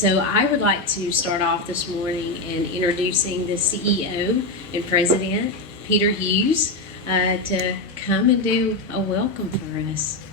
So I would like to start off this morning in introducing the CEO and President, Peter Hughes, to come and do a welcome for us.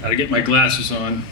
Gotta get my glasses on.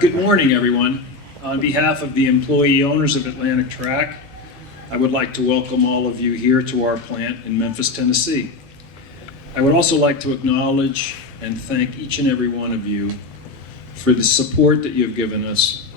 Good morning, everyone. On behalf of the employee owners of Atlantic Track, I would like to welcome all of you here to our plant in Memphis, Tennessee. I would also like to acknowledge and thank each and every one of you for the support that you've given us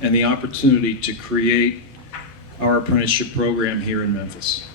and the opportunity to create our apprenticeship program here in Memphis.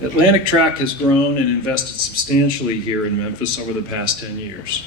Atlantic Track has grown and invested substantially here in Memphis over the past 10 years.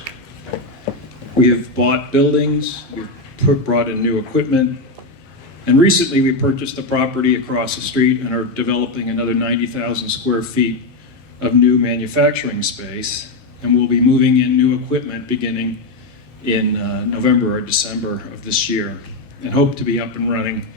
We have bought buildings, we've brought in new equipment, and recently we purchased the property across the street and are developing another 90,000 square feet of new manufacturing space, and we'll be moving in new equipment beginning in November or December of this year, and hope to be up and running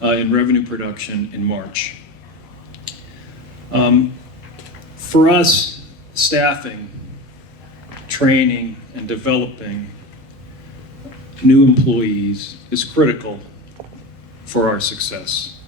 in revenue production in March. For us, staffing, training, and developing new employees is critical for our success.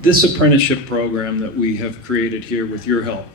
This apprenticeship program that we have created here with your help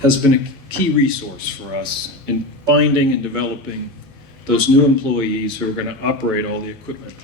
has been a key resource for us in finding and developing those new employees who are going to operate all the equipment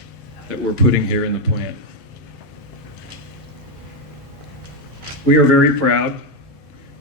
that we're putting here in the plant. We are very proud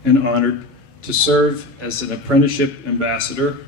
and honored to serve as an apprenticeship ambassador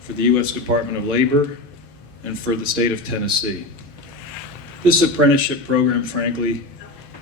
for the U.S. Department of Labor and for the state of Tennessee. This apprenticeship program, frankly,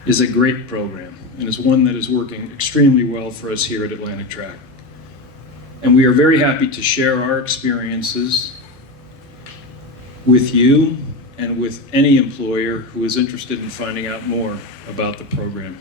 is a great program and is one that is working extremely well for us here at Atlantic Track. And we are very happy to share our experiences with you and with any employer who is interested in finding out more about the program.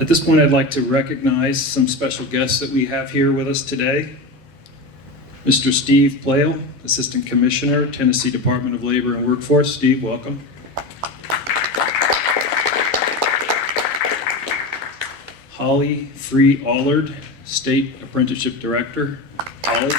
At this point, I'd like to recognize some special guests that we have here with us today. Mr. Steve Plale, Assistant Commissioner, Tennessee Department of Labor and Workforce. Steve, welcome. Holly Free Allard, State Apprenticeship Director. Holly.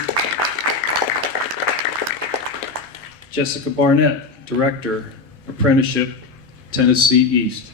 Jessica Barnett, Director, Apprenticeship, Tennessee East.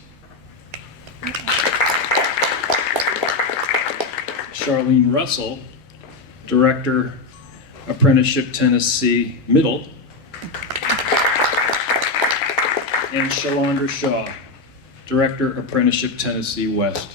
Charlene Russell, Director, Apprenticeship Tennessee Middle. And Shalandra Shaw, Director, Apprenticeship Tennessee West.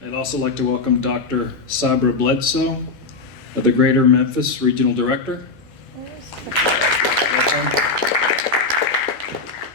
I'd also like to welcome Dr. Sabra Bledsoe, the Greater Memphis Regional Director. Welcome.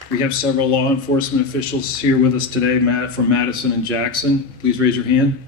We have several law enforcement officials here with us today, from Madison and Jackson. Please raise your hand.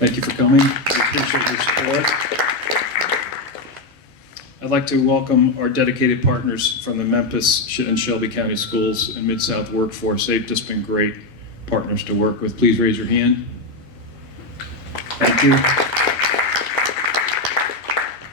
Thank you for coming. We appreciate your support. I'd like to welcome our dedicated partners from the Memphis and Shelby County Schools and Mid-South Workforce. They've just been great partners to work with. Please raise your hand. Thank you.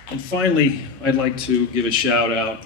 And finally, I'd like to give a shout out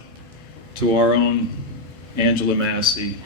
to our own Angela Massey,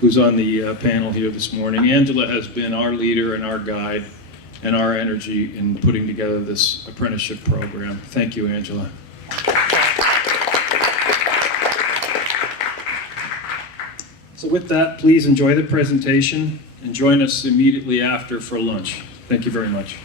who's on the panel here this morning. Angela has been our leader and our guide and our energy in putting together this apprenticeship program. Thank you, Angela. So with that, please enjoy the presentation and join us immediately after for lunch. Thank you very much.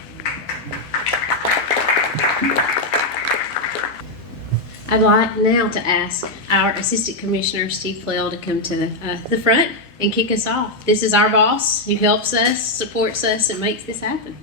I'd like now to ask our Assistant Commissioner, Steve Plale, to come to the front and kick us off. This is our boss who helps us, supports us, and makes this happen.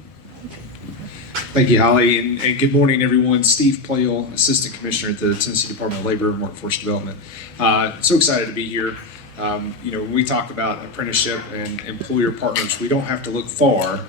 Thank you, Holly, and good morning, everyone. Steve Plale, Assistant Commissioner at the Tennessee Department of Labor and Workforce Development. So excited to be here. When we talk about apprenticeship and employer partners, we don't have to look far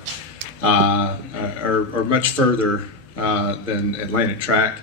or much further than Atlantic Track.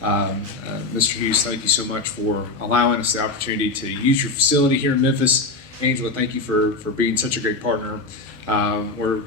Mr. Hughes, thank you so much for allowing us the opportunity to use your facility here in Memphis. Angela, thank you for being such a great partner. We're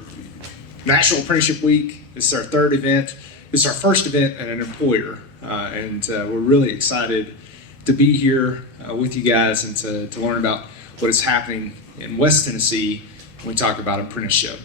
National Apprenticeship Week. This is our third event. This is our first event at an employer, and we're really excited to be here with you guys and to learn about what is happening in West Tennessee when we talk about apprenticeship.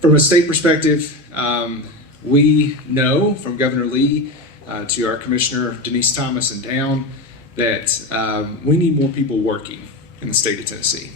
From a state perspective, we know from Governor Lee to our Commissioner Denise Thomas and down that we need more people working in the state of Tennessee.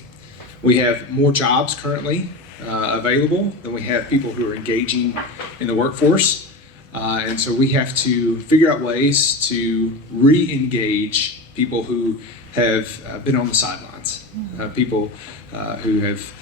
We have more jobs currently available than we have people who are engaging in the workforce. And so we have to figure out ways to re-engage people who have been on the sidelines, people who have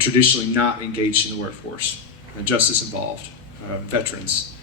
traditionally not engaged in the workforce, justice involved, veterans,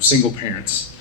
single parents,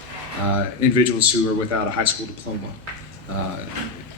individuals who are without a high school diploma.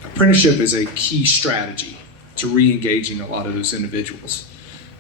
Apprenticeship is a key strategy to re-engaging a lot of those individuals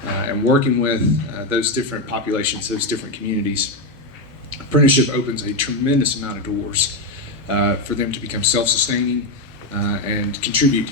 and working with those different populations, those different communities. Apprenticeship opens a tremendous amount of doors for them to become self-sustaining and contribute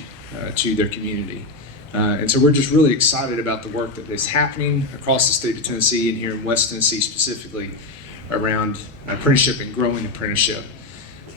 to their community. And so we're just really excited about the work that is happening across the state of Tennessee and here in West Tennessee specifically around apprenticeship and growing apprenticeship.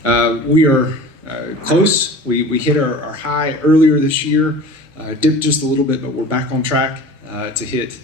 We are close. We hit our high earlier this year, dipped just a little bit, but we're back on track to hit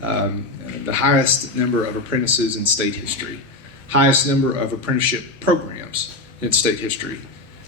the highest number of apprentices in state history, highest number of apprenticeship programs in state history,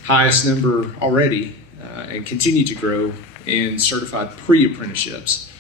highest number already and continue to grow in certified pre-apprenticeships.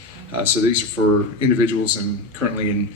So these are for individuals currently in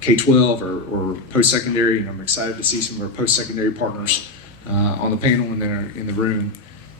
K-12 or post-secondary, and I'm excited to see some of our post-secondary partners on the panel and in the room.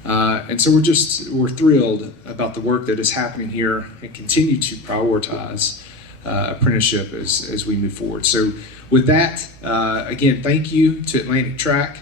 And so we're thrilled about the work that is happening here and continue to prioritize apprenticeship as we move forward. So with that, again, thank you to Atlantic Track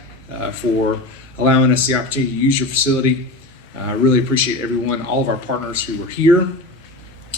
for allowing us the opportunity to use your facility. I really appreciate everyone, all of our partners who were here.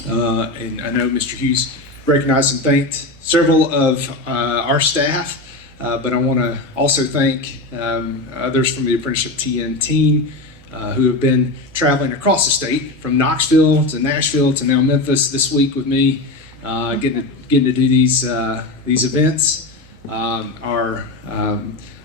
And I know Mr. Hughes recognized and thanked several of our staff, but I want to also thank others from the Apprenticeship TN team who have been traveling across the state from Knoxville to Nashville to now Memphis this week with me, getting to do these events. Our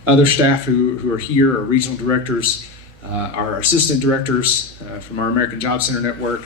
other staff who are here, our regional directors, our assistant directors from our American Job Center Network,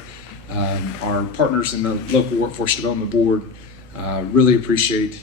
our partners in the local Workforce Development Board. Really appreciate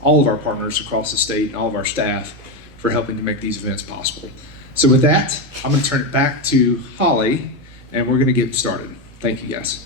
all of our partners across the state and all of our staff for helping to make these events possible. So with that, I'm going to turn it back to Holly, and we're going to get started. Thank you, guys.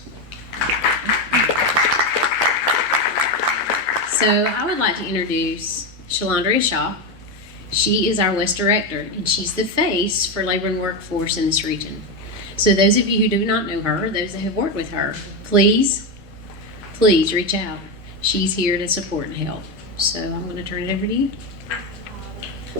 So I would like to introduce Shalandria Shaw. She is our West Director, and she's the face for labor and workforce in this region. So those of you who do not know her, those that have worked with her, please reach out. She's here to support and help. So I'm going to turn it over to you.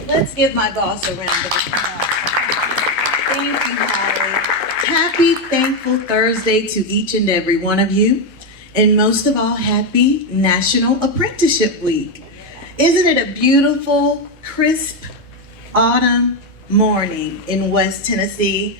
Let's give my boss a round of applause. Thank you, Holly. Happy Thankful Thursday to each and every one of you. And most of all, happy National Apprenticeship Week. Isn't it a beautiful, crisp autumn morning in West Tennessee?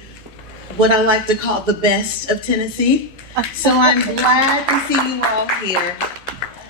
What I like to call the best of Tennessee. So I'm glad to see you all here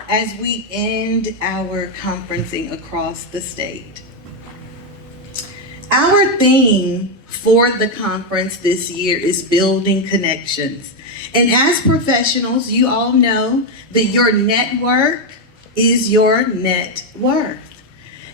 as we end our conferencing across the state. Our theme for the conference this year is building connections. And as professionals, you all know that your network is your net worth.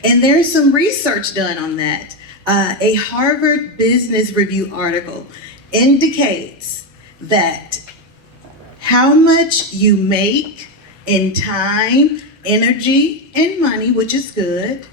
And there's some research done on that. A Harvard Business Review article indicates that how much you make in time, energy, and money, which is good,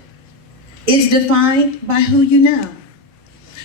is defined by who you know.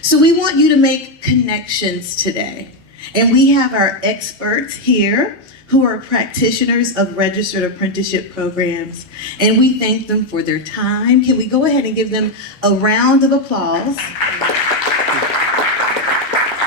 So we want you to make connections today. And we have our experts here who are practitioners of registered apprenticeship programs. And we thank them for their time. Can we go ahead and give them a round of applause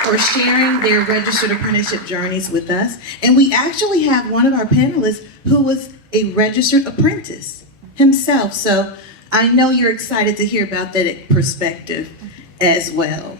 for sharing their registered apprenticeship journeys with us? And we actually have one of our panelists who was a registered apprentice himself. So I know you're excited to hear about that perspective as well.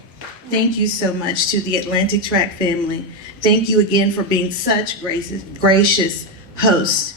Thank you so much to the Atlantic Track family. Thank you again for being such gracious hosts.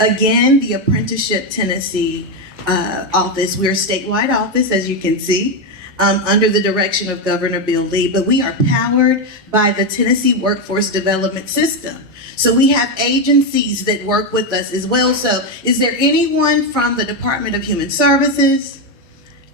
Again, the Apprenticeship Tennessee office, we're a statewide office, as you can see, under the direction of Governor Bill Lee, but we are powered by the Tennessee Workforce Development System. So we have agencies that work with us as well. So is there anyone from the Department of Human Services,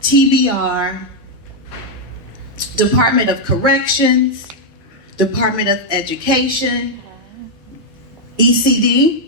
TBR, Department of Corrections, Department of Education, ECD?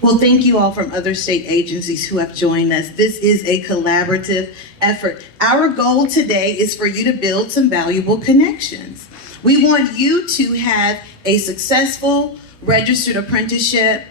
Well, thank you all from other state agencies who have joined us. This is a collaborative effort. Our goal today is for you to build some valuable connections. We want you to have a successful registered apprenticeship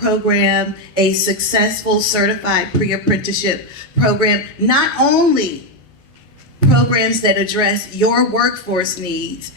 program, a successful certified pre-apprenticeship program, not only programs that address your workforce needs,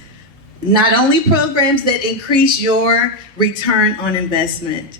not only programs that increase your return on investment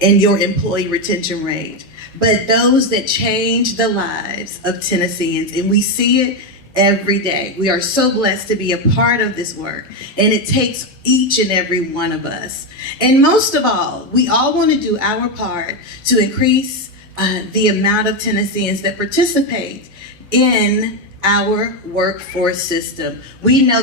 and your employee retention rate, but those that change the lives of Tennesseans. And we see it every day. We are so blessed to be a part of this work, and it takes each and every one of us. And most of all, we all want to do our part to increase the amount of Tennesseans that participate in our workforce system. We know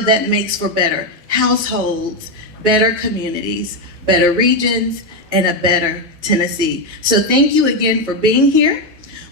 that makes for better households, better communities, better regions, and a better Tennessee. So thank you again for being here.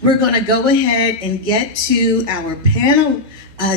We're going to go ahead and get to our panel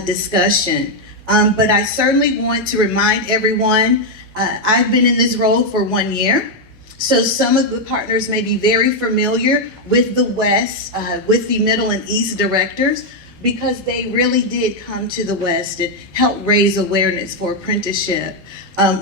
discussion. But I certainly want to remind everyone, I've been in this role for 1 year. So some of the partners may be very familiar with the West, with the Middle and East directors, because they really did come to the West and help raise awareness for apprenticeship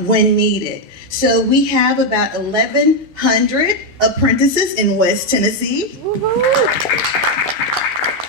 when needed. So we have about 1,100 apprentices in West Tennessee.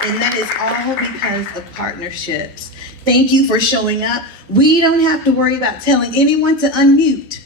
And that is all because of partnerships. Thank you for showing up. We don't have to worry about telling anyone to unmute.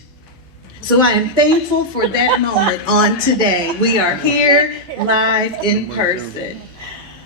So I am thankful for that moment on today. We are here live in person.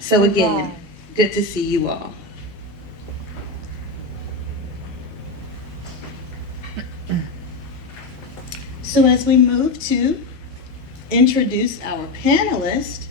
So again, good to see you all. So as we move to introduce our panelists,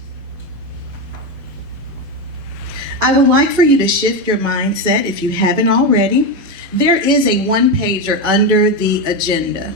I would like for you to shift your mindset, if you haven't already. There is a one-pager under the agenda.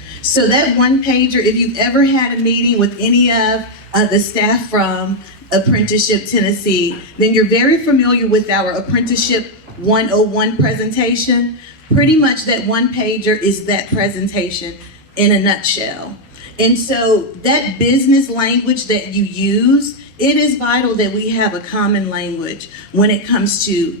So that one-pager, if you've ever had a meeting with any of the staff from Apprenticeship Tennessee, then you're very familiar with our Apprenticeship 101 presentation. Pretty much that one-pager is that presentation in a nutshell. And so that business language that you use, it is vital that we have a common language when it comes to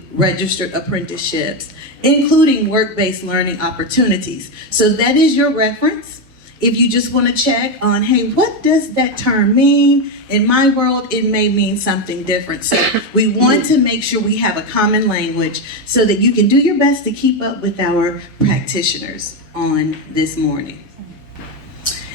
registered apprenticeships, including work-based learning opportunities. So that is your reference. If you just want to check on, hey, what does that term mean? In my world, it may mean something different. So we want to make sure we have a common language so that you can do your best to keep up with our practitioners on this morning.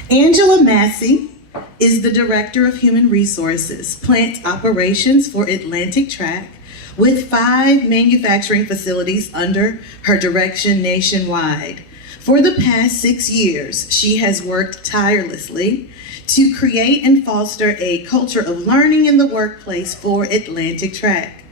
Angela Massey is the Director of Human Resources, Plant Operations for Atlantic Track, with 5 manufacturing facilities under her direction nationwide. For the past 6 years, she has worked tirelessly to create and foster a culture of learning in the workplace for Atlantic Track.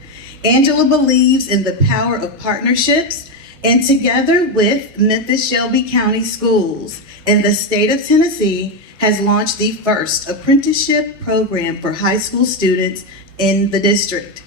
Angela believes in the power of partnerships, and together with Memphis Shelby County Schools and the state of Tennessee, has launched the first apprenticeship program for high school students in the district.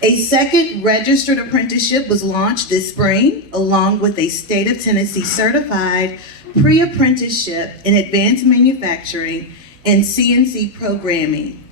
A second registered apprenticeship was launched this spring, along with a state of Tennessee certified pre-apprenticeship in advanced manufacturing and CNC programming.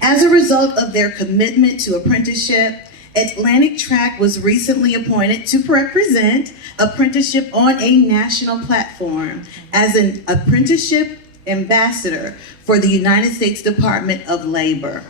As a result of their commitment to apprenticeship, Atlantic Track was recently appointed to represent apprenticeship on a national platform as an apprenticeship ambassador for the United States Department of Labor.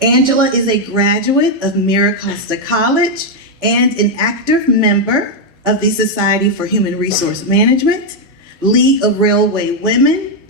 Angela is a graduate of Mira Costa College and an active member of the Society for Human Resource Management, League of Railway Women,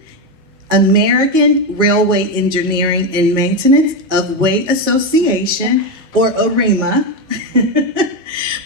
American Railway Engineering and Maintenance of Way Association, or AREMA.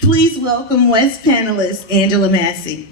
Please welcome West panelist Angela Massey.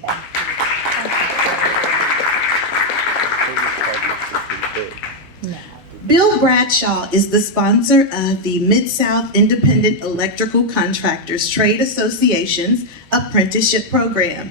Bill Bradshaw is the sponsor of the Mid-South Independent Electrical Contractors Trade Association's Apprenticeship Program.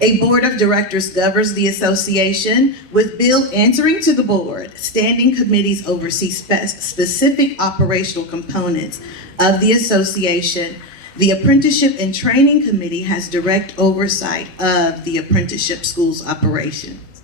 A board of directors governs the association, with Bill answering to the board. Standing committees oversee specific operational components of the association. The Apprenticeship and Training Committee has direct oversight of the apprenticeship school's operations.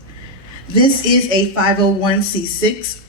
This is a 501c6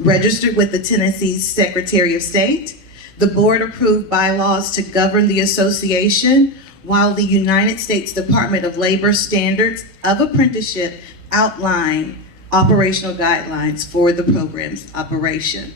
registered with the Tennessee Secretary of State. The board approved bylaws to govern the association, while the United States Department of Labor Standards of Apprenticeship outline operational guidelines for the program's operation.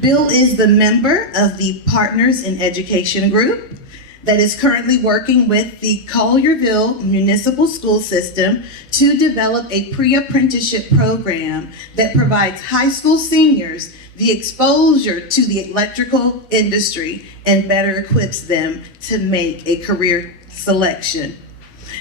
Bill is the member of the Partners in Education group that is currently working with the Collierville Municipal School System to develop a pre-apprenticeship program that provides high school seniors the exposure to the electrical industry and better equips them to make a career selection.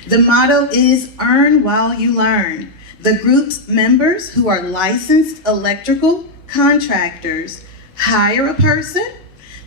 The motto is earn while you learn. The group's members, who are licensed electrical contractors, hire a person.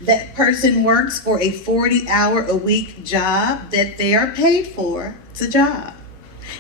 That person works for a 40-hour-a-week job that they are paid for. It's a job.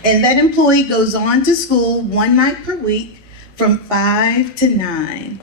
And that employee goes on to school one night per week from 5 to 9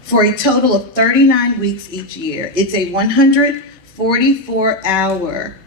for a total of 39 weeks each year. It's a 144-hour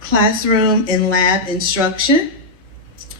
classroom and lab instruction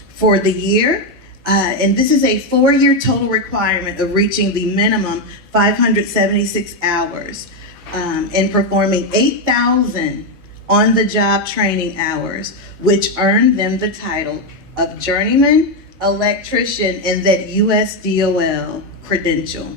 for the year. And this is a 4-year total requirement of reaching the minimum 576 hours and performing 8,000 on-the-job training hours, which earned them the title of journeyman electrician and that USDOL credential.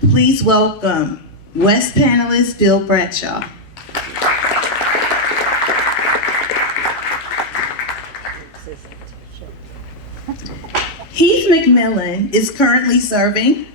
Please welcome West panelist Bill Bradshaw. Heath McMillan is currently serving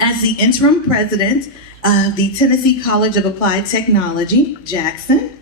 as the interim president of the Tennessee College of Applied Technology, Jackson,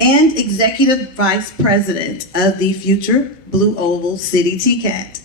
and executive vice president of the future Blue Oval City TCAT.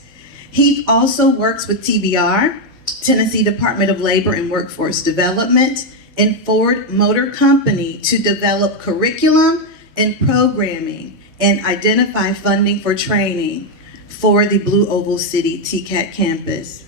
Heath also works with TBR, Tennessee Department of Labor and Workforce Development, and Ford Motor Company to develop curriculum and programming and identify funding for training for the Blue Oval City TCAT campus.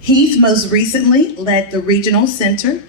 Heath most recently led the Regional Center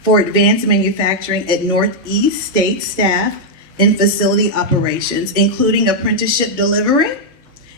for Advanced Manufacturing at Northeast State Staff and Facility Operations, including apprenticeship delivery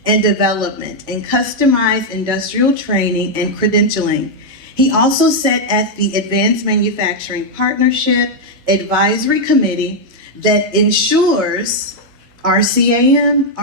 and development and customized industrial training and credentialing. He also sat at the Advanced Manufacturing Partnership Advisory Committee that ensures RCAM,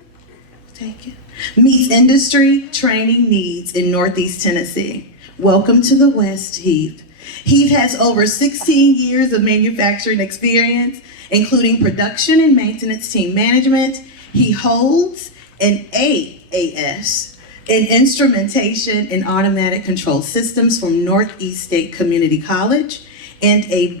take it, meets industry training needs in Northeast Tennessee. Welcome to the West, Heath. Heath has over 16 years of manufacturing experience, including production and maintenance team management. He holds an AAS in instrumentation and automatic control systems from Northeast State Community College and a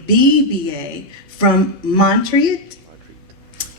BBA from Montreat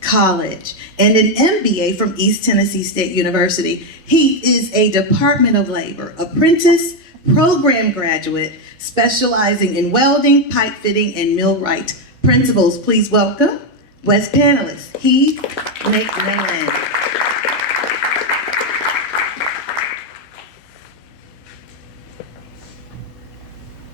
College and an MBA from East Tennessee State University. He is a Department of Labor apprentice program graduate specializing in welding, pipe fitting, and millwright principles. Please welcome West panelist Heath McMillan.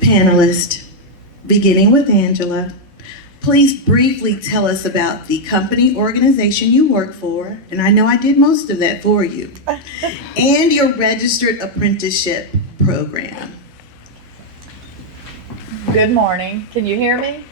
Panelist, beginning with Angela, please briefly tell us about the company organization you work for, and I know I did most of that for you, and your registered apprenticeship program. Good morning. Can you hear me?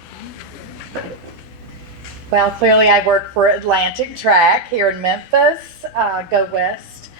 Well, clearly I work for Atlantic Track here in Memphis. Go West.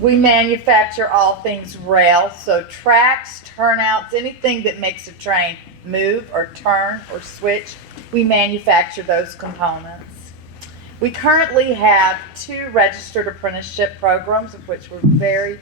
We manufacture all things rail, so tracks, turnouts, anything that makes a train move or turn or switch, we manufacture those components. We currently have 2 registered apprenticeship programs, of which we're very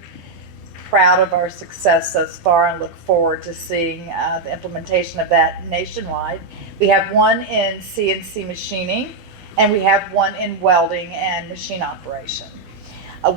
proud of our success thus far and look forward to seeing the implementation of that nationwide. We have one in CNC machining and we have one in welding and machine operation.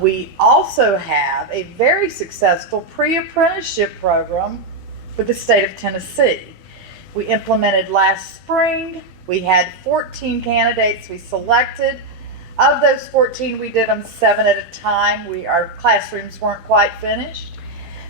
We also have a very successful pre-apprenticeship program with the state of Tennessee. We implemented last spring. We had 14 candidates we selected. Of those 14, we did them 7 at a time. Our classrooms weren't quite finished.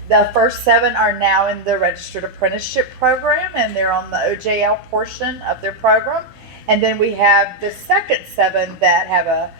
The first 7 are now in the registered apprenticeship program, and they're on the OJL portion of their program. And then we have the second 7 that have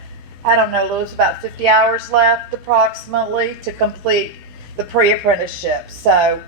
lose about 50 hours left approximately to complete the pre-apprenticeship. So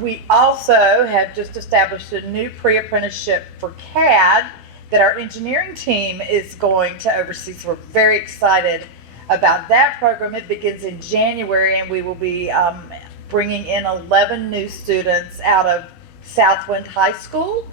we also have just established a new pre-apprenticeship for CAD that our engineering team is going to oversee. So we're very excited about that program. It begins in January, and we will be bringing in 11 new students out of Southwind High School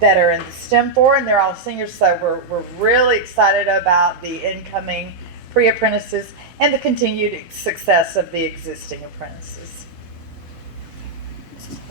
that are in the STEM 4, and they're all seniors. So we're really excited about the incoming pre-apprentices and the continued success of the existing apprentices.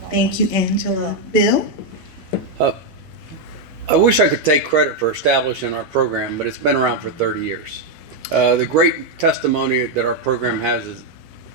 Thank you, Angela. Bill? I wish I could take credit for establishing our program, but it's been around for 30 years. The great testimony that our program has is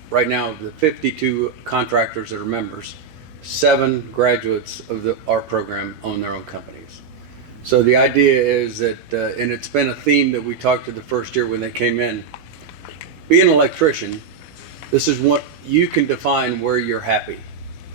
right now the 52 contractors that are members, 7 graduates of our program own their own companies. So the idea is that, and it's been a theme that we talked to the first year when they came in, be an electrician. This is what you can define where you're happy.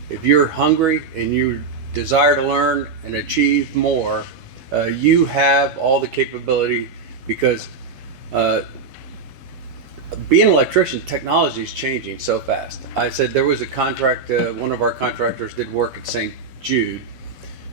If you're hungry and you desire to learn and achieve more, you have all the capability, because being an electrician, technology is changing so fast. I said there was a contract, one of our contractors did work at St. Jude,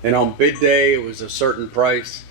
and on bid day it was a certain price,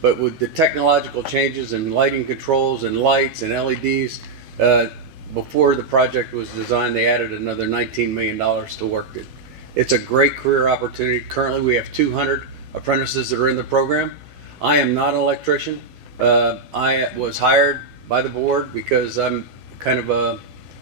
but with the technological changes and lighting controls and lights and LEDs, before the project was designed, they added another $19 million to work it. It's a great career opportunity. Currently we have 200 apprentices that are in the program. I am not an electrician. I was hired by the board because I'm kind of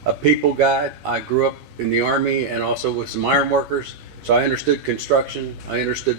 a people guy. I grew up in the Army and also with some iron workers, so I understood construction. I understood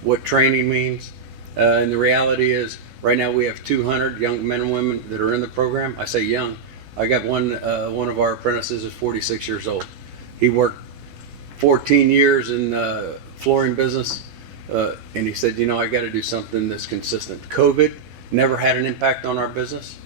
what training means. And the reality is, right now we have 200 young men and women that are in the program. I say young. I got one of our apprentices is 46 years old. He worked 14 years in flooring business, and he said, you know, I got to do something that's consistent. COVID never had an impact on our business.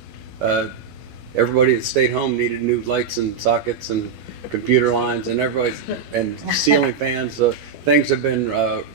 Everybody that stayed home needed new lights and sockets and computer lines and and ceiling fans. Things have been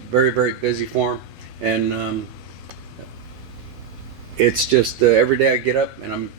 very, very busy for him, and it's just every day I get up and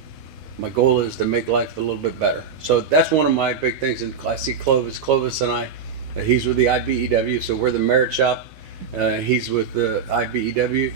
my goal is to make life a little bit better. So that's one of my big things. And I see Clovis and I, he's with the IBEW, so we're the merit shop. He's with the IBEW.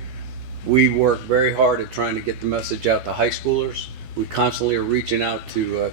We work very hard at trying to get the message out to high schoolers. We constantly are reaching out to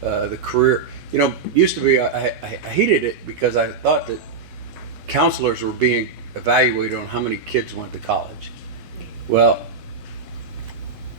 the career. You know, used to be, I hated it because I thought that counselors were being evaluated on how many kids went to college. Well,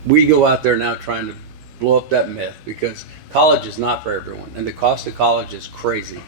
we go out there now trying to blow up that myth, because college is not for everyone, and the cost of college is crazy.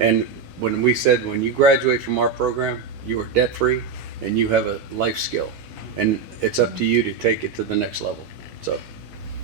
And when we said, when you graduate from our program, you are debt free and you have a life skill, and it's up to you to take it to the next level. So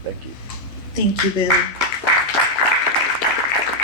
thank you. Thank you, Bill.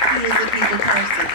He is a people person.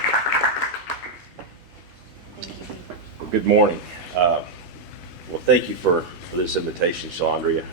Thank you. Well, good morning. Well, thank you for this invitation, Shalandria.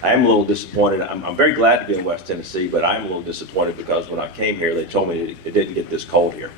I am a little disappointed. I'm very glad to be in West Tennessee, but I'm a little disappointed because when I came here, they told me it didn't get this cold here.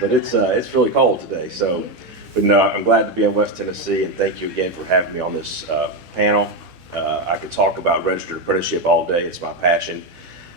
But it's really cold today. So, but no, I'm glad to be in West Tennessee, and thank you again for having me on this panel. I could talk about registered apprenticeship all day. It's my passion.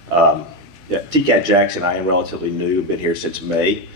TCAT Jackson, I am relatively new. Been here since May.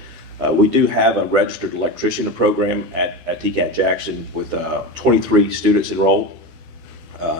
We do have a registered electrician program at TCAT Jackson with 23 students enrolled.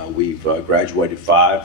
We've graduated 5,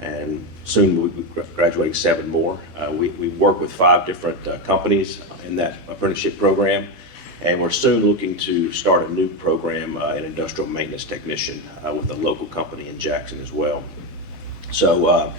and soon we'll be graduating 7 more. We work with 5 different companies in that apprenticeship program, and we're soon looking to start a new program, an industrial maintenance technician with a local company in Jackson as well. So,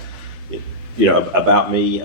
you know, about me,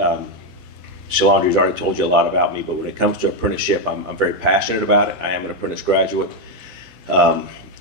Shalandria's already told you a lot about me, but when it comes to apprenticeship, I'm very passionate about it. I am an apprentice graduate.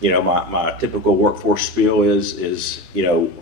You know, my typical workforce spiel is, you know,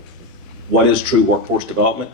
what is true workforce development?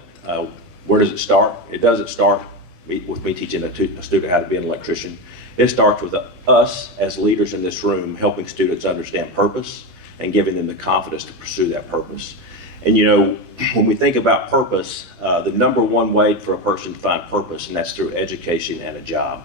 Where does it start? It doesn't start with me teaching a student how to be an electrician. It starts with us as leaders in this room helping students understand purpose and giving them the confidence to pursue that purpose. And you know, when we think about purpose, the number one way for a person to find purpose, and that's through education and a job.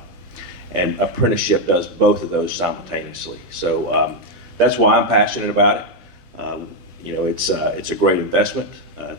And apprenticeship does both of those simultaneously. So that's why I'm passionate about it. You know, it's a great investment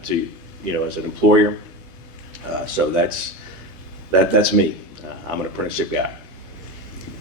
to, you know, as an employer. So that's me. I'm an apprenticeship guy.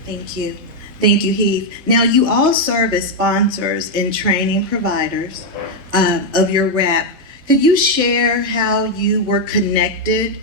Thank you. Thank you, Heath. Now, you all serve as sponsors and training providers of your RAP. Could you share how you were connected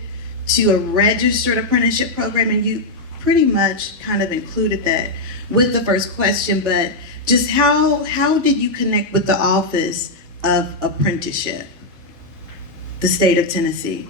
to a registered apprenticeship program? And you pretty much kind of included that with the first question, but just how did you connect with the Office of Apprenticeship, the state of Tennessee?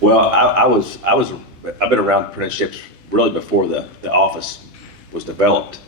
Well, I've been around apprenticeships really before the office was developed.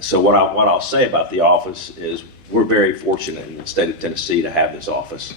So what I'll say about the office is we're very fortunate in the state of Tennessee to have this office.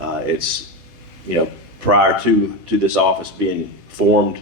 It's, you know, prior to this office being formed,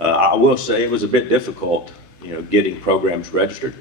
I will say it was a bit difficult, you know, getting programs registered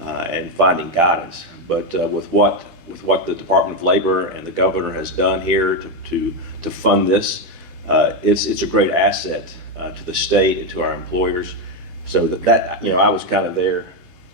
and finding guidance. But with what the Department of Labor and the governor has done here to fund this, it's a great asset to the state and to our employers. So that you know, I was kind of there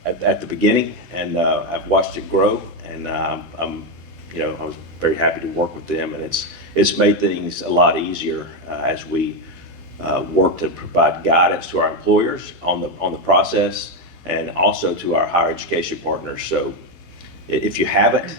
at the beginning, and I've watched it grow, and you know, I was very happy to work with them, and it's made things a lot easier as we work to provide guidance to our employers on the process, and also to our higher education partners. So if you haven't,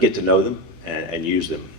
get to know them and use them.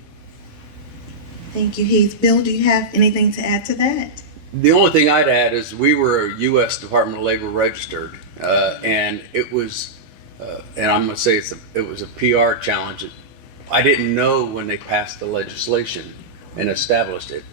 Thank you, Heath. Bill, do you have anything to add to that? The only thing I'd add is we were U.S. Department of Labor registered, and it was, and I'm going to say it was a PR challenge. I didn't know when they passed the legislation and established it,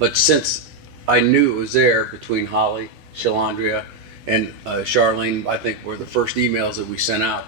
but since I knew it was there between Holly, Shalandria, and Charlene, I think were the first emails that we sent out.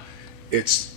It's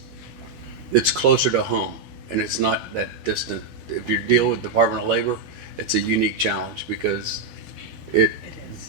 closer to home, and it's not that distant. If you deal with Department of Labor, it's a unique challenge because it's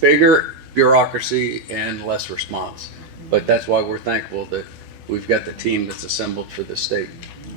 bigger bureaucracy and less response. But that's why we're thankful that we've got the team that's assembled for the state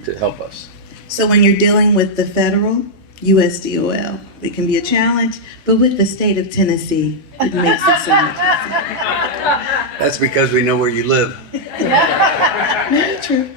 to help us. So when you're dealing with the federal, USDOL, it can be a challenge, but with the state of Tennessee, it makes it so much easier. That's because we know where you live. Very true.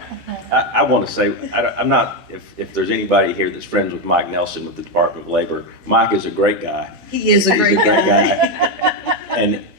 I want to say, I'm not, if there's anybody here that's friends with Mike Nelson with the Department of Labor, Mike is a great guy. He is a great guy.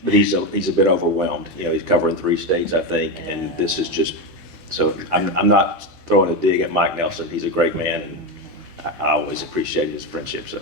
But he's a bit overwhelmed. You know, he's covering 3 states, I think, and this is just, so I'm not throwing a dig at Mike Nelson. He's a great man, and I always appreciated his friendship. So,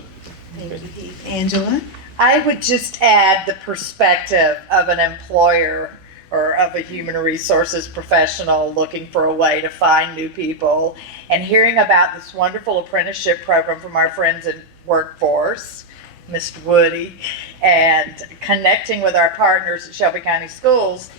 Thank you, Heath. Angela? I would just add the perspective of an employer or of a human resources professional looking for a way to find new people, and hearing about this wonderful apprenticeship program from our friends in workforce, Mr. Woody, and connecting with our partners at Shelby County Schools.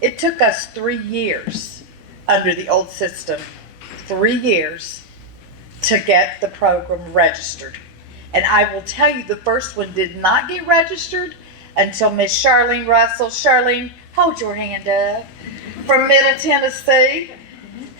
It took us 3 years under the old system, 3 years to get the program registered. And I will tell you, the first one did not get registered until Miss Charlene Russell. Charlene, hold your hand up. From Middle Tennessee,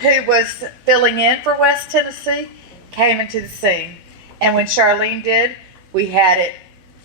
who was filling in for West Tennessee, came into the scene. And when Charlene did, we had it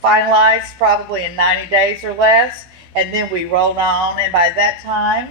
finalized probably in 90 days or less. And then we rolled on. And by that time,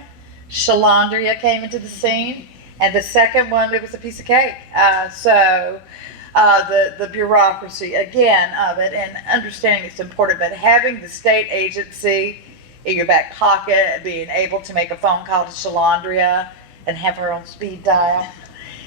Shalandria came into the scene. And the second one, it was a piece of cake. The bureaucracy, again, of it, and understanding it's important, but having the state agency in your back pocket, being able to make a phone call to Shalandria and have her on speed dial,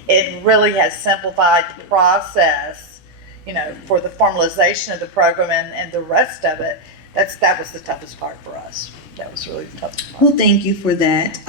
it really has simplified the process, you know, for the formalization of the program and the rest of it. That was the toughest part for us. That was really the toughest part. Well, thank you for that.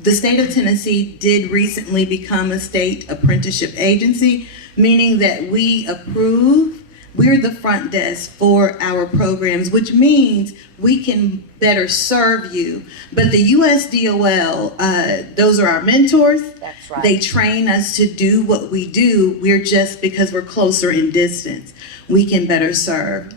The state of Tennessee did recently become a state apprenticeship agency, meaning that we approve we're the front desk for our programs, which means we can better serve you. But the USDOL, those are our mentors. That's right. They train us to do what we do. We're just, because we're closer in distance, we can better serve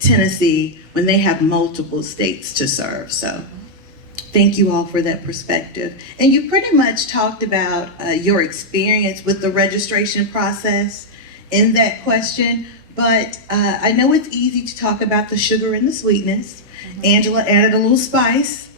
Tennessee when they have multiple states to serve. So thank you all for that perspective. And you pretty much talked about your experience with the registration process in that question, but I know it's easy to talk about the sugar and the sweetness. Angela added a little spice.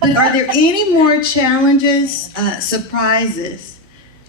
But are there any more challenges, surprises,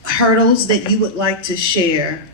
hurdles that you would like to share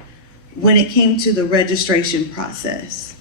when it came to the registration process?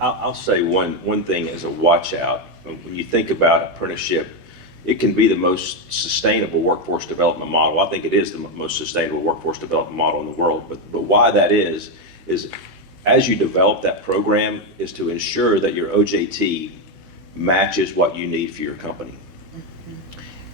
I'll say one thing as a watch out. When you think about apprenticeship, it can be the most sustainable workforce development model. I think it is the most sustainable workforce development model in the world. But why that is as you develop that program is to ensure that your OJT matches what you need for your company.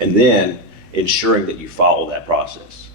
And then ensuring that you follow that process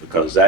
because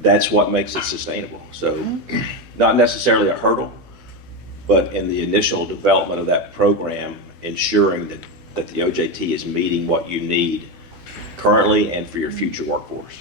that's what makes it sustainable. So not necessarily a hurdle, but in the initial development of that program, ensuring that the OJT is meeting what you need currently and for your future workforce.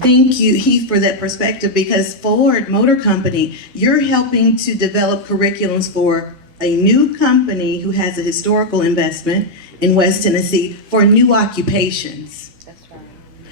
Thank you, Heath, for that perspective, because Ford Motor Company, you're helping to develop curriculums for a new company who has a historical investment in West Tennessee for new occupations. That's right.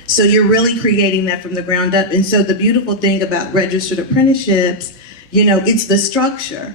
So you're really creating that from the ground up. And so the beautiful thing about registered apprenticeships, you know, it's the structure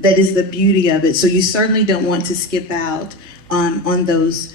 that is the beauty of it. So you certainly don't want to skip out on those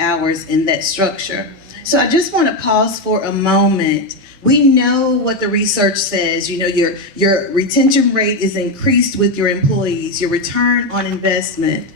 hours in that structure. So I just want to pause for a moment. We know what the research says. You know, your retention rate is increased with your employees. Your return on investment,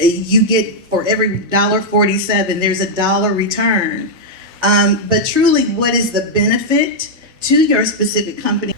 you get for every $1.47, there's a dollar return. But truly, what is the benefit to your specific company?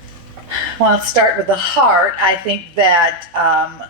Well, let's start with the heart. I think that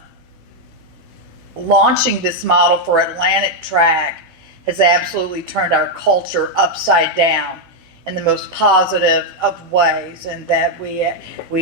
launching this model for Atlantic Track has absolutely turned our culture upside down in the most positive of ways, and that we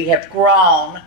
have grown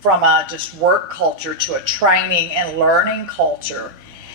from a just work culture to a training and learning culture.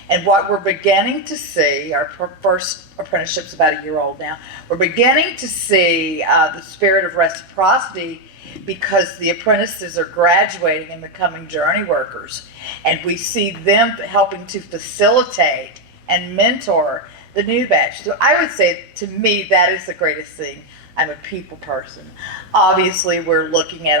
And what we're beginning to see, our first apprenticeship's about a year old now, we're beginning to see the spirit of reciprocity because the apprentices are graduating and becoming journey workers. And we see them helping to facilitate and mentor the new batch. So I would say, to me, that is the greatest thing. I'm a people person. Obviously, we're looking at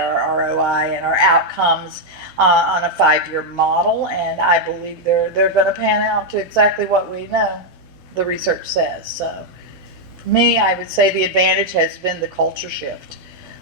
our ROI and our outcomes on a 5-year model, and I believe they're going to pan out to exactly what we know the research says. So for me, I would say the advantage has been the culture shift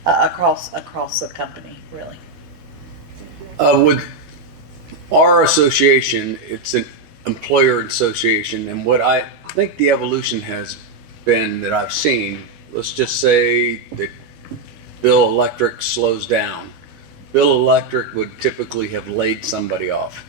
across the company, really. With our association, it's an employer association, and what I think the evolution has been that I've seen, let's just say that Bill Electric slows down. Bill Electric would typically have laid somebody off.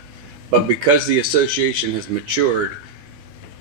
But because the association has matured,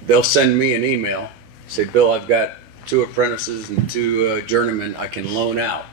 they'll send me an email, say, Bill, I've got 2 apprentices and 2 journeymen I can loan out.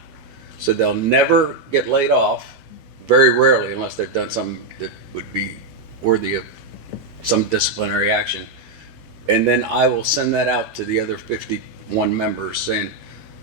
So they'll never get laid off, very rarely, unless they've done something that would be worthy of some disciplinary action. And then I will send that out to the other 51 members saying,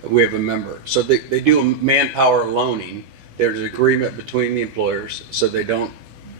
we have a member. So they do a manpower loaning. There's an agreement between the employers so they don't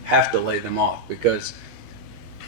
have to lay them off, because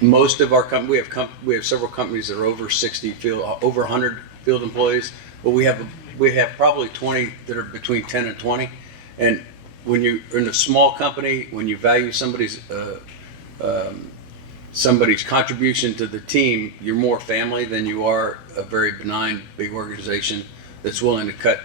most of our company, we have several companies that are over 60 over 100 field employees, but we have probably 20 that are between 10 and 20. And when you're in a small company, when you value somebody's contribution to the team, you're more family than you are a very benign big organization that's willing to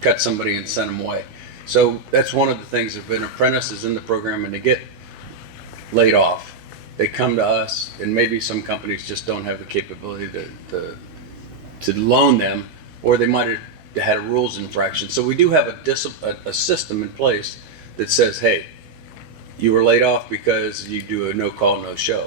cut somebody and send them away. So that's one of the things. If an apprentice is in the program and they get laid off, they come to us, and maybe some companies just don't have the capability to loan them, or they might have had a rules infraction. So we do have a system in place that says, hey, you were laid off because you do a no call, no show.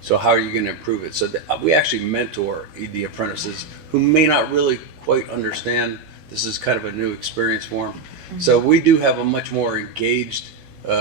So how are you going to improve it? So we actually mentor the apprentices who may not really quite understand. This is kind of a new experience for them. So we do have a much more engaged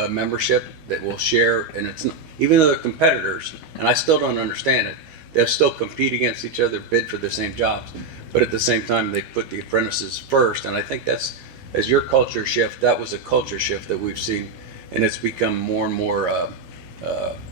membership that will share, and it's not, even though they're competitors, and I still don't understand it, they'll still compete against each other, bid for the same jobs, but at the same time they put the apprentices first, and I think that's, as your culture shift, that was a culture shift that we've seen, and it's become more and more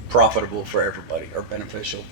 profitable for everybody, or beneficial.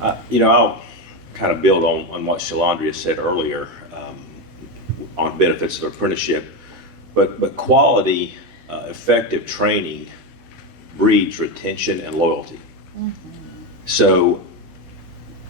I'll kind of build on what Shalandria said earlier on benefits of apprenticeship, but quality, effective training breeds retention and loyalty. So,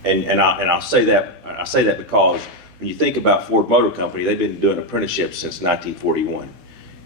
and I say that because when you think about Ford Motor Company, they've been doing apprenticeships since 1941.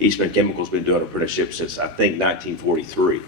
Eastman Chemical's been doing apprenticeships since, I think, 1943.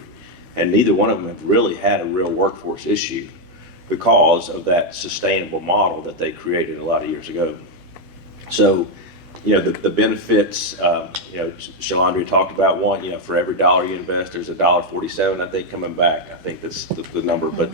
And neither one of them have really had a real workforce issue because of that sustainable model that they created a lot of years ago. So, the benefits, Shalandria talked about one, for every dollar you invest, there's $1.47, I think, coming back. I think that's the number. But,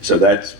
so that's,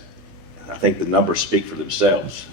I think the numbers speak for themselves.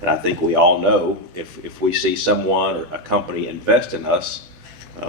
And I think we all know if we see someone or a company invest in us,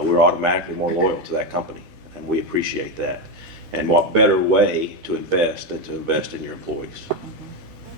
we're automatically more loyal to that company, and we appreciate that. And what better way to invest than to invest in your employees?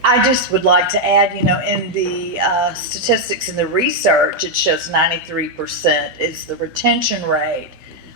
I just would like to add, in the statistics and the research, it shows 93% is the retention rate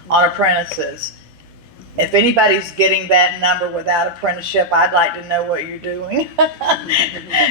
on apprentices. If anybody's getting that number without apprenticeship, I'd like to know what you're doing.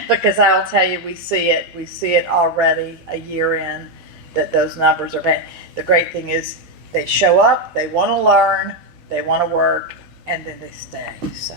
Because I'll tell you, we see it already a year in that those numbers are bad. The great thing is they show up, they want to learn, they want to work, and then they stay. So.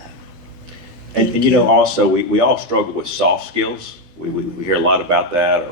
And also we all struggle with soft skills. We hear a lot about that,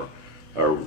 or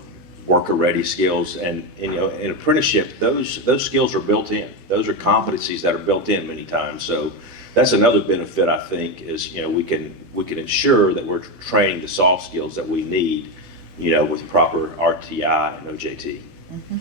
worker ready skills, and in apprenticeship those skills are built in. Those are competencies that are built in many times. So that's another benefit, I think, is we can ensure that we're training the soft skills that we need, with proper RTI and OJT. Mm-hmm.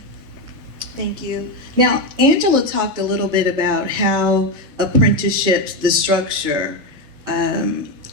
Thank you. Now, Angela talked a little bit about how apprenticeships, the structure,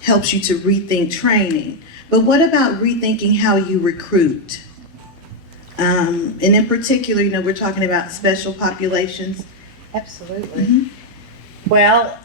helps you to rethink training. But what about rethinking how you recruit? And in particular, we're talking about special populations. Absolutely. Mm-hmm. Well,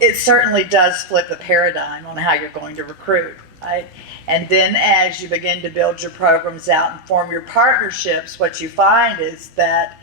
it certainly does flip the paradigm on how you're going to recruit, right? And then as you begin to build your programs out and form your partnerships, what you find is that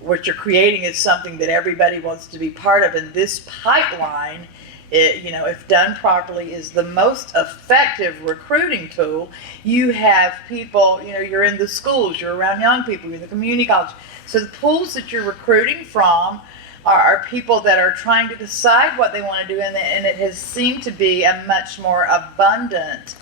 what you're creating is something that everybody wants to be part of. And this pipeline, if done properly, is the most effective recruiting tool. You have people, you're in the schools, you're around young people, you're in the community college. So the pools that you're recruiting from are people that are trying to decide what they want to do, and it has seemed to be a much more abundant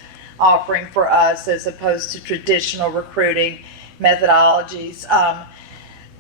offering for us as opposed to traditional recruiting methodologies.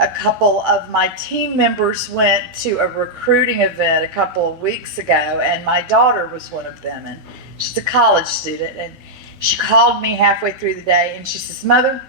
A couple of my team members went to a recruiting event a couple of weeks ago, and my daughter was one of them, and she's a college student, and she called me halfway through the day, and she says, "Mother,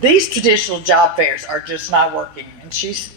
these traditional job fairs are just not working." And she's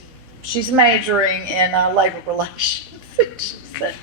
majoring in labor relations. She said,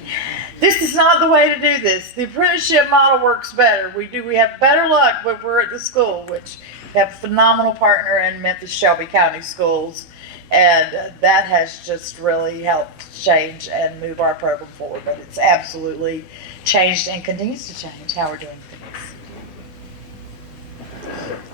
"This is not the way to do this. The apprenticeship model works better. We have better luck when we're at the school," which we have a phenomenal partner in Memphis Shelby County Schools, and that has just really helped change and move our program forward. But it's absolutely changed and continues to change how we're doing things.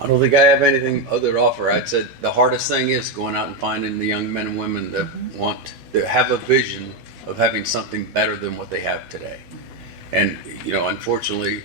I don't think I have anything other to offer. I'd said the hardest thing is going out and finding the young men and women that that have a vision of having something better than what they have today. And, unfortunately,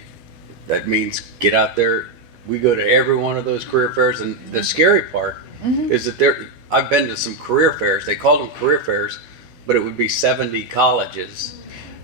that means get out there. We go to every one of those career fairs, and the scary part is that I've been to some career fairs. They called them career fairs, but it would be 70 colleges.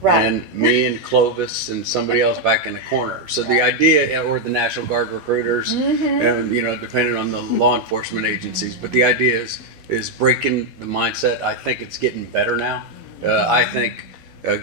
Right. And me and Clovis and somebody else back in the corner. So the idea, or the National Guard recruiters, and depending on the law enforcement agencies. But the idea is breaking the mindset. I think it's getting better now. I think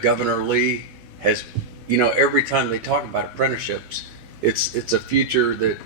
Governor Lee has, every time they talk about apprenticeships, it's a future that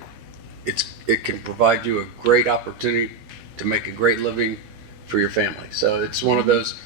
it can provide you a great opportunity to make a great living for your family. So it's one of those.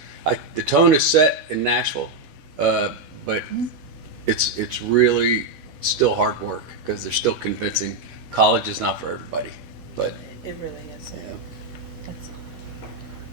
The tone is set in Nashville. But it's really still hard work because they're still convincing college is not for everybody. But It really is. yeah.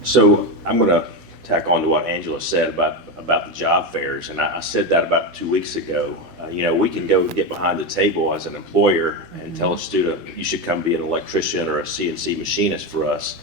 So I'm going to tack on to what Angela said about the job fairs, and I said that about 2 weeks ago. We can go get behind the table as an employer and tell a student, you should come be an electrician or a CNC machinist for us.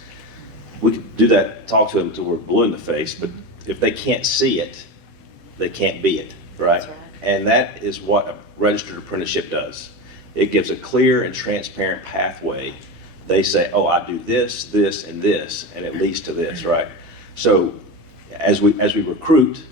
We could do that, talk to them until we're blue in the face, but if they can't see it, they can't be it, right? That's right. And that is what a registered apprenticeship does. It gives a clear and transparent pathway. They say, oh, I do this, this, and this, and it leads to this, right? So as we recruit,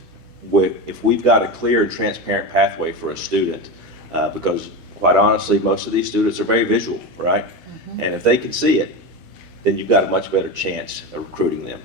if we've got a clear and transparent pathway for a student, because quite honestly, most of these students are very visual, right? And if they can see it, then you've got a much better chance of recruiting them.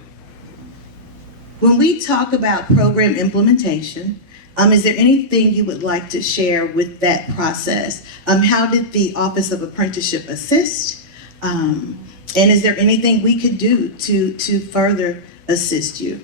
When we talk about program implementation, is there anything you would like to share with that process? How did the Office of Apprenticeship assist? And is there anything we could do to further assist you?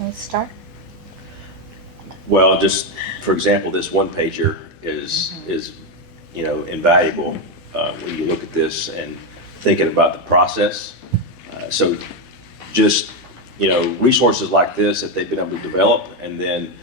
Let's start. Well, just for example, this one pager is invaluable when you look at this and thinking about the process. So just resources like this that they've been able to develop, and then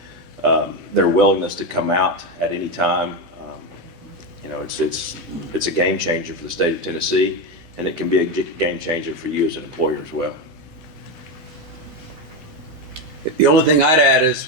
their willingness to come out at any time. It's a game changer for the state of Tennessee, and it can be a game changer for you as an employer as well. The only thing I'd add is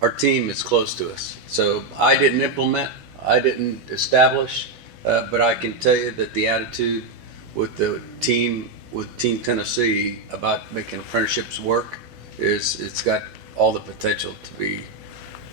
our team is close to us. So I didn't implement, I didn't establish, but I can tell you that the attitude with the team, with Team Tennessee about making apprenticeships work it's got all the potential to be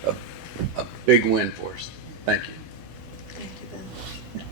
a big win for us. Thank you.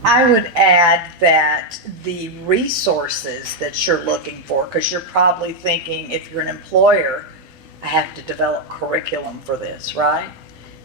I would add that the resources that you're looking for, because you're probably thinking, if you're an employer, I have to develop curriculum for this, right?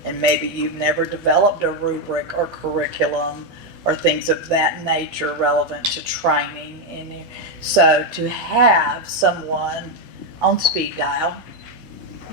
And maybe you've never developed a rubric or curriculum or things of that nature relevant to training. So to have someone on speed dial,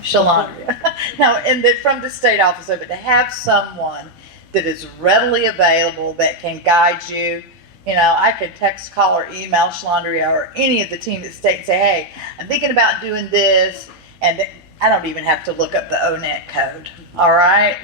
Shalandria, no, and from the state office of it, to have someone that is readily available, that can guide you. I could text, call, or email Shalandria or any of the team at state and say, hey, I'm thinking about doing this, and I don't even have to look up the ONET code, all right?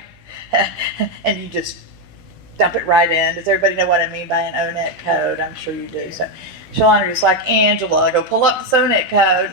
And you just dump it right in. Does everybody know what I mean by an ONET code? I'm sure you do. So Shalandria's like, Angela, go pull up this ONET code,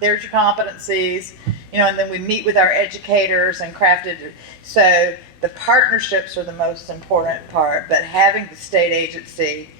there's your competencies, and then we meet with our educators and craft it. So the partnerships are the most important part, but having the state agency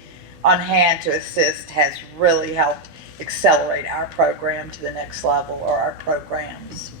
on hand to assist has really helped accelerate our program to the next level, or our programs.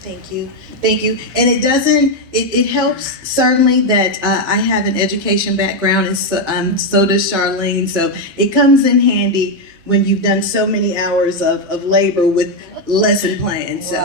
Thank you. And it helps certainly that I have an education background, and so does Charlene, so it comes in handy when you've done so many hours of labor with lesson plans. So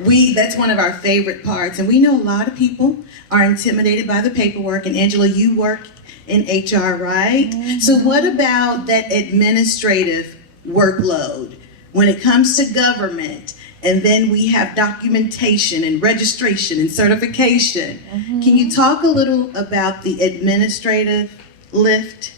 Right. that's one of our favorite parts, and we know a lot of people are intimidated by the paperwork, and Angela, you work in HR, right? Mm-hmm. So what about that administrative workload when it comes to government? And then we have documentation and registration and certification. Mm-hmm. Can you talk a little about the administrative lift?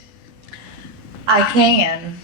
I can.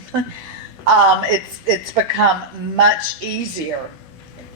It's become much easier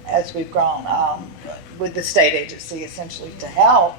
as we've grown with the state agency essentially to help.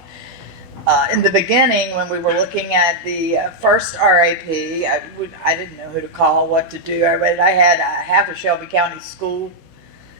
In the beginning, when we were looking at the first RAP, I didn't know who to call, what to do. I had half of Shelby County school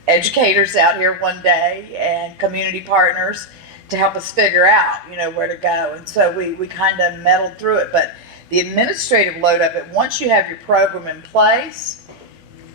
educators out here one day and community partners to help us figure out, where to go. And so we kind of meddled through it. But the administrative load of it, once you have your program in place,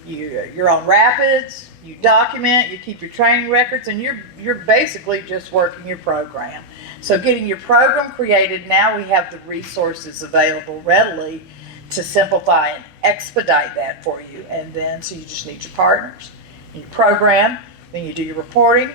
you're on Rapids, you document, you keep your training records, and you're basically just working your program. So getting your program created, now we have the resources available readily to simplify and expedite that for you. And then, so you just need your partners, your program, then you do your reporting,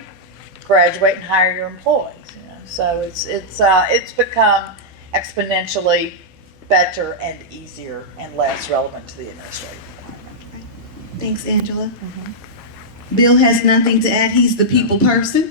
graduate, and hire your employees. So it's become exponentially better and easier and less relevant to the administrative department. Thanks, Angela. Bill has nothing to add. He's the people person.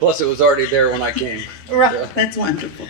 Plus, it was already there when I came. Right. That's wonderful.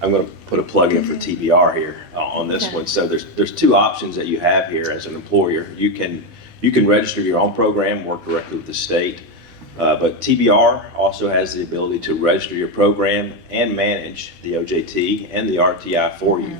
I'm going to put a plug in for TBR here on this one. So there's two options that you have here as an employer. You can register your own program, work directly with the state, but TBR also has the ability to register your program and manage the OJT and the RTI for you.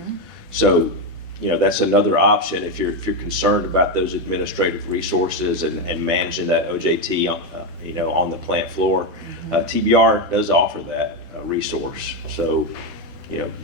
So, that's another option if you're concerned about those administrative resources and managing that OJT, on the plant floor. TBR does offer that resource. So,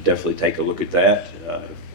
definitely take a look at that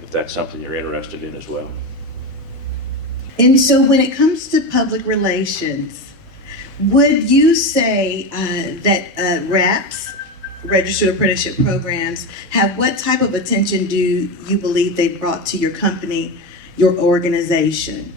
if that's something you're interested in as well. And so when it comes to public relations, would you say that RAPs, Registered Apprenticeship Programs, have what type of attention do you believe they brought to your company, your organization?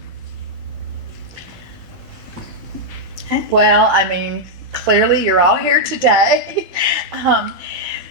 Well, clearly you're all here today.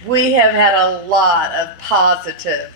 We have had a lot of positive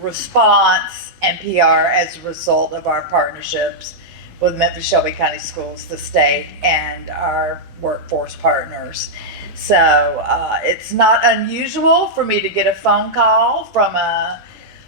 response and PR as a result of our partnerships with Memphis Shelby County Schools, the state, and our workforce partners. So it's not unusual for me to get a phone call from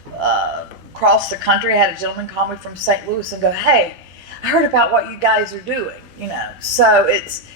across the country. I had a gentleman call me from St. Louis and go, "Hey, I heard about what you guys are doing." So it's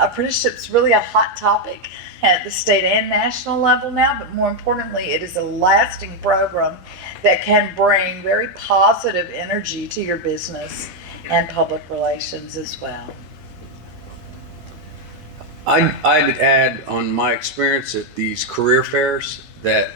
apprenticeship's really a hot topic at the state and national level now, but more importantly, it is a lasting program that can bring very positive energy to your business and public relations as well. I'd add on my experience at these career fairs that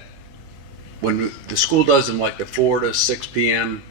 when the school does them like the 4 to 6 p.m.,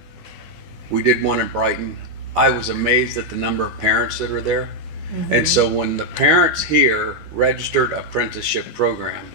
we did one in Brighton. I was amazed at the number of parents that are there. And so when the parents hear registered apprenticeship program,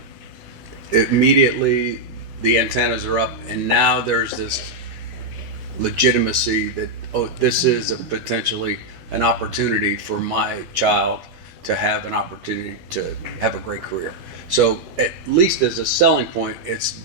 immediately the antennas are up, and now there's this legitimacy that, this is potentially an opportunity for my child to have an opportunity to have a great career. So at least as a selling point,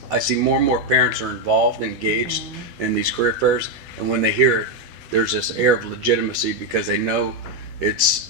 I see more and more parents are involved, engaged in these career fairs, and when they hear it, there's this air of legitimacy because they know it's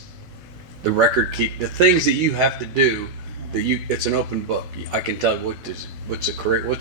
the record the things that you have to do, it's an open book. I can tell you what's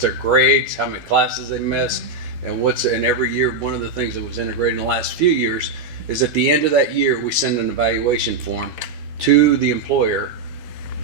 their grades, how many classes they missed, and every year one of the things that was integrated in the last few years is at the end of that year we send an evaluation form to the employer,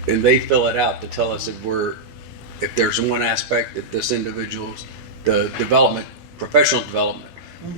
and they fill it out to tell us if there's one aspect that this individual's professional development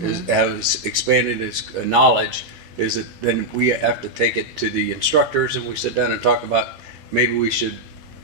has expanded his knowledge, is that then we have to take it to the instructors and we sit down and talk about maybe we should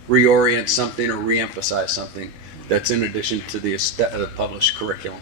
reorient something or reemphasize something that's in addition to the published curriculum.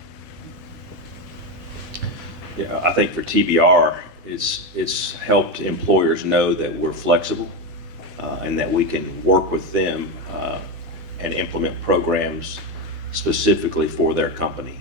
Yeah, I think for TBR, it's helped employers know that we're flexible and that we can work with them and implement programs specifically for their company.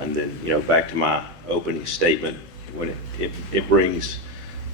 And then, back to my opening statement, when it brings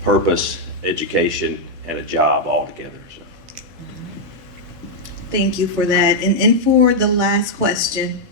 purpose, education, and a job all together. So. Thank you for that. And for the last question,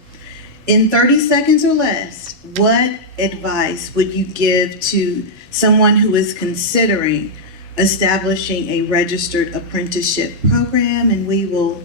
in 30 seconds or less, what advice would you give to someone who is considering establishing a registered apprenticeship program? And we will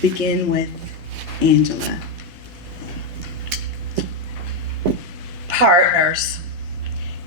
begin with Angela. Partners.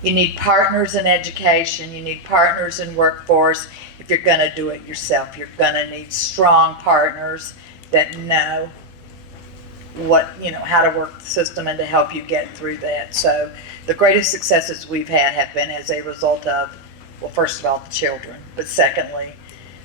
You need partners in education. You need partners in workforce. If you're going to do it yourself, you're going to need strong partners that know how to work the system and to help you get through that. So the greatest successes we've had have been as a result of, well, first of all, the children, but secondly,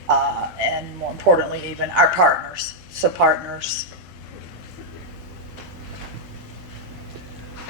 and more importantly, even our partners. So partners.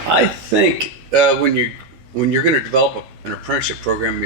I think when you're going to develop an apprenticeship program,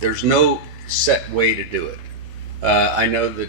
there's no set way to do it. I know that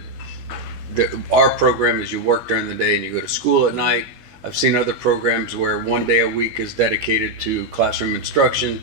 our program is you work during the day and you go to school at night. I've seen other programs where one day a week is dedicated to classroom instruction,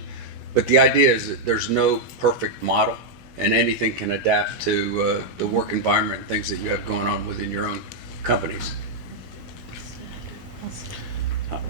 but the idea is that there's no perfect model and anything can adapt to the work environment and things that you have going on within your own companies.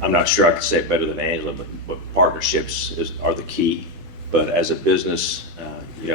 I'm not sure I could say it better than Angela, but partnerships are the key. But as a business,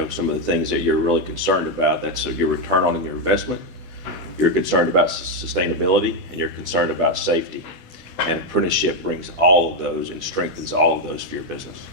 some of the things that you're really concerned about, that's your return on your investment, you're concerned about sustainability, and you're concerned about safety. And apprenticeship brings all of those and strengthens all of those for your business.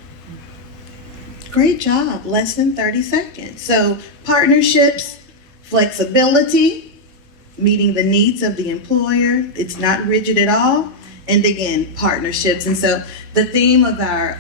Great job, less than 30 seconds. So partnerships, flexibility, meeting the needs of the employer, it's not rigid at all. And again, partnerships. And so the theme of our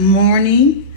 morning,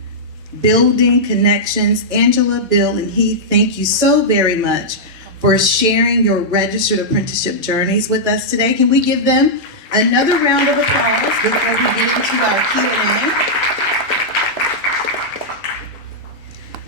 building connections. Angela, Bill, and Heath, thank you so very much for sharing your registered apprenticeship journeys with us today. Can we give them another round of applause before we get into our Q&A?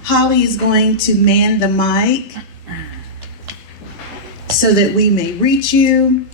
Holly is going to man the mic so that we may reach you.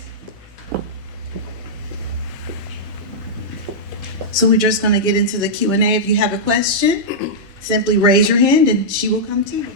So we're just going to get into the Q&A. If you have a question, simply raise your hand and she will come to you.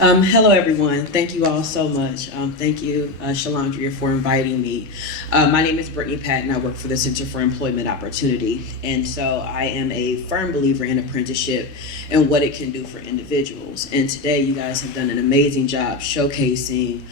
Hello, everyone. Thank you all so much. Thank you, Shalandria, for inviting me. My name is Brittany Patton. I work for the Center for Employment Opportunity. And so I am a firm believer in apprenticeship and what it can do for individuals. And today you guys have done an amazing job showcasing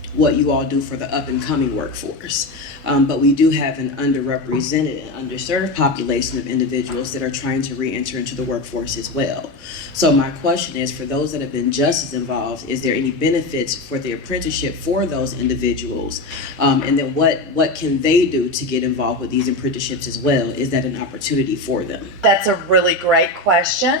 what you all do for the up and coming workforce. But we do have an underrepresented and underserved population of individuals that are trying to re-enter into the workforce as well. So my question is, for those that have been just as involved, is there any benefits for the apprenticeship for those individuals? And then what can they do to get involved with these apprenticeships as well? Is that an opportunity for them? That's a really great question.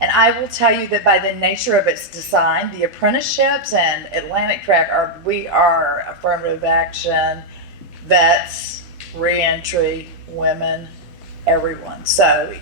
And I will tell you that by the nature of its design, the apprenticeships and Atlantic Track we are affirmative action, vets, reentry, women, everyone. So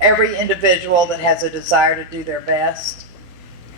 every individual that has a desire to do their best,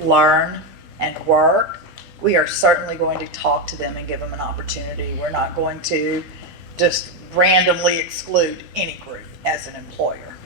learn, and work, we are certainly going to talk to them and give them an opportunity. We're not going to just randomly exclude any group as an employer.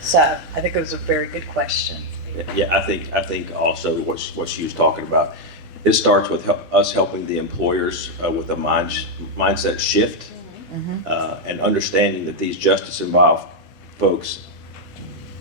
So I think it was a very good question. Yeah, I think also what she was talking about, it starts with us helping the employers with a mindset shift and understanding that these justice involved folks,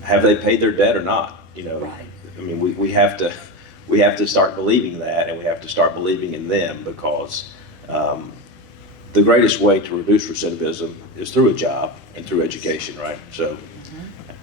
have they paid their debt or not? Right. I mean, we have to start believing that, and we have to start believing in them, because the greatest way to reduce recidivism is through a job and through education, right? So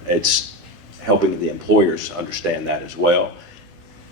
it's helping the employers understand that as well.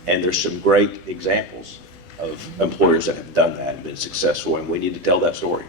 And there's some great examples of employers that have done that and been successful, and we need to tell that story.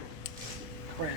Correct.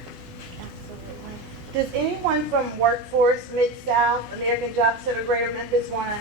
Does anyone from Workforce, Mid-South, American Job Center, Greater Memphis want to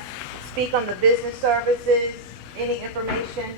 speak on the business services? Any information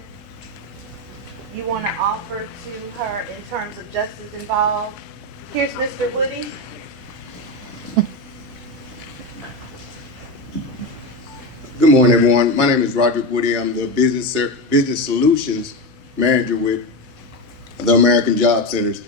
you want to offer to her in terms of justice involved? Here's Mr. Woody. Good morning, everyone. My name is Roderick Woody. I'm the business solutions manager with the American Job Centers.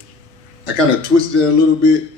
I kind of twisted it a little bit.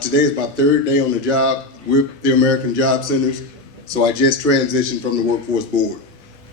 Today is my third day on the job with the American Job Centers, so I just transitioned from the Workforce Board.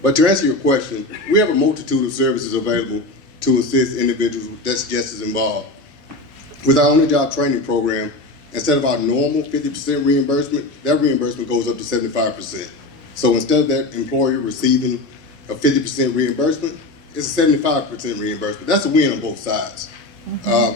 But to answer your question, we have a multitude of services available to assist individuals that's just as involved. With our on-the-job training program, instead of our normal 50% reimbursement, that reimbursement goes up to 75%. So instead of that employer receiving a 50% reimbursement, it's a 75% reimbursement. That's a win on both sides.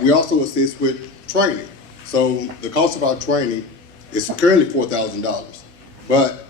We also assist with training. So the cost of our training is currently $4,000, but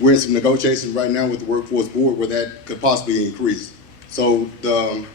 we're in some negotiations right now with the Workforce Board where that could possibly increase. So the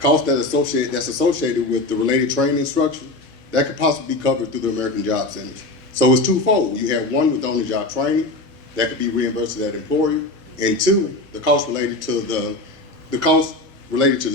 cost that's associated with the related training instruction, that could possibly be covered through the American Job Centers. So it's twofold. You have one with on-the-job training that could be reimbursed to that employer, and two, the cost related to the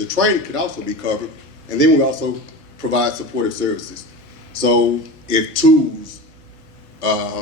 training could also be covered, and then we also provide supportive services. So if tools,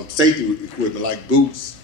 safety equipment like boots,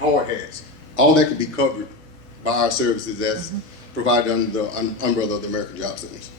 hard hats, all that could be covered by our services that's provided under the umbrella of the American Job Centers.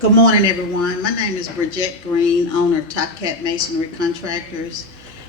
Good morning, everyone. My name is Bridget Green, owner of Top Cat Masonry Contractors.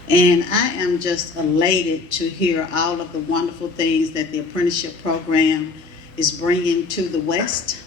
And I am just elated to hear all of the wonderful things that the apprenticeship program is bringing to the West.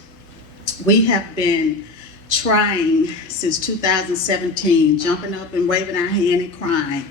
We have been trying since 2017, jumping up and waving our hand and crying,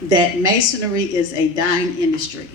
that masonry is a dying industry.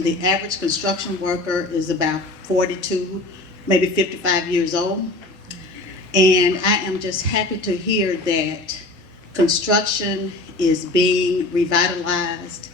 The average construction worker is about 42, maybe 55 years old. And I am just happy to hear that construction is being revitalized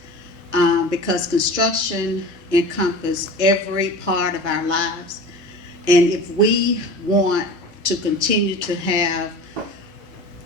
because construction encompasses every part of our lives. And if we want to continue to have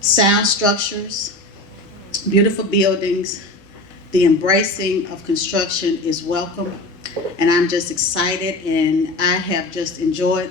sound structures, beautiful buildings, the embracing of construction is welcome. And I'm just excited, and I have just enjoyed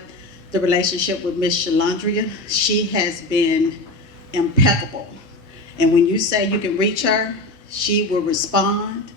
the relationship with Miss Shalandria. She has been impeccable. And when you say you can reach her, she will respond.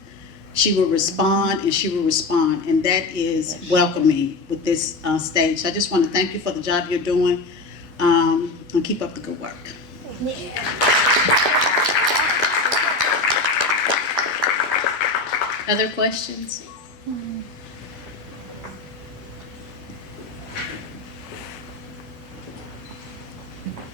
She will respond, and she will respond. And that is welcoming with this stage. So I just want to thank you for the job you're doing, and keep up the good work. Other questions?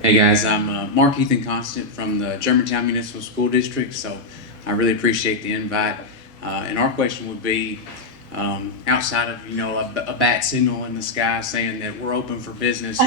Hey guys, I'm Mark Ethan Constant from the Germantown Municipal School District, so I really appreciate the invite. And our question would be, outside of a bat signal in the sky saying that we're open for business,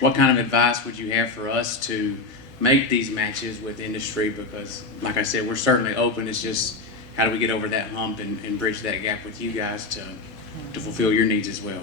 what kind of advice would you have for us to make these matches with industry? Because, like I said, we're certainly open. It's just how do we get over that hump and bridge that gap with you guys to fulfill your needs as well?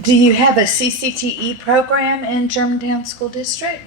Do you have a CCTE program in Germantown School District?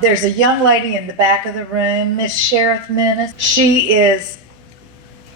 There's a young lady in the back of the room, Miss Sheriff Menace. She is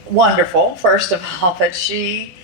wonderful, first of all, but she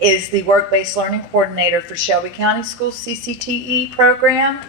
is the work-based learning coordinator for Shelby County Schools CCTE program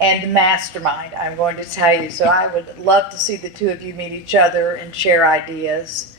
and the mastermind, I'm going to tell you. So I would love to see the two of you meet each other and share ideas.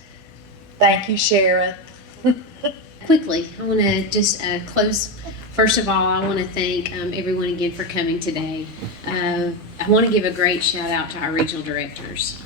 Thank you, Sheriff. Quickly, I want to just close. First of all, I want to thank everyone again for coming today. I want to give a great shout out to our regional directors.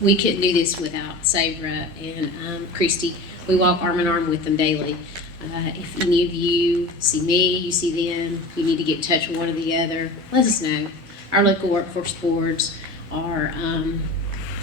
We couldn't do this without Sabra and Christy. We walk arm in arm with them daily. If any of you see me, you see them, you need to get in touch with one or the other, let us know. Our local workforce boards are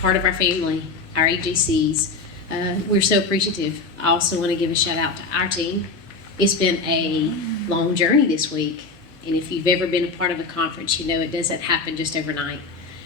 part of our family, our AGCs. We're so appreciative. I also want to give a shout out to our team. It's been a long journey this week, and if you've ever been a part of a conference, you know it doesn't happen just overnight.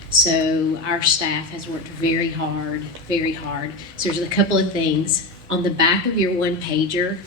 So our staff has worked very hard, very hard. So there's a couple of things. On the back of your one-pager,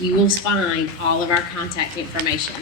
you will find all of our contact information.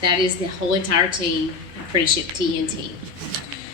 That is the whole entire team, Apprenticeship TNT.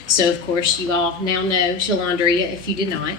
So, of course, you all now know Shalandria, if you did not.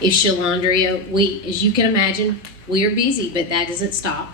If Shalandria, as you can imagine, we are busy, but that doesn't stop.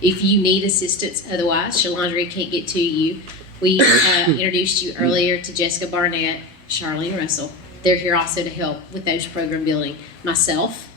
If you need assistance, otherwise, Shalandria can't get to you. We introduced you earlier to Jessica Barnett, Charlene Russell. They're here also to help with those program building. Myself,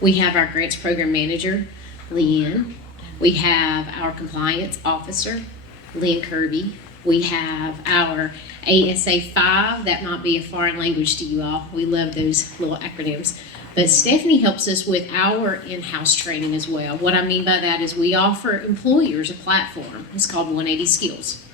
we have our grants program manager, Leanne. We have our compliance officer, Lynn Kirby. We have our ASA 5, that might be a foreign language to you all. We love those little acronyms. But Stephanie helps us with our in-house training as well. What I mean by that is we offer employers a platform. It's called 180 Skills,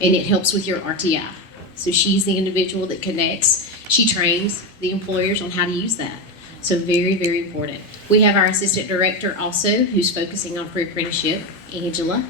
and it helps with your RTI. So she's the individual that connects. She trains the employers on how to use that. So very, very important. We have our assistant director also who's focusing on pre-apprenticeship, Angela.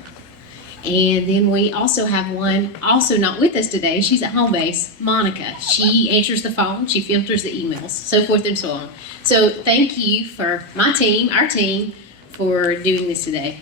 And then we also have one, also not with us today, she's at home base, Monica. She answers the phone, she filters the emails, so forth and so on. So thank you for my team, our team, for doing this today.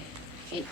And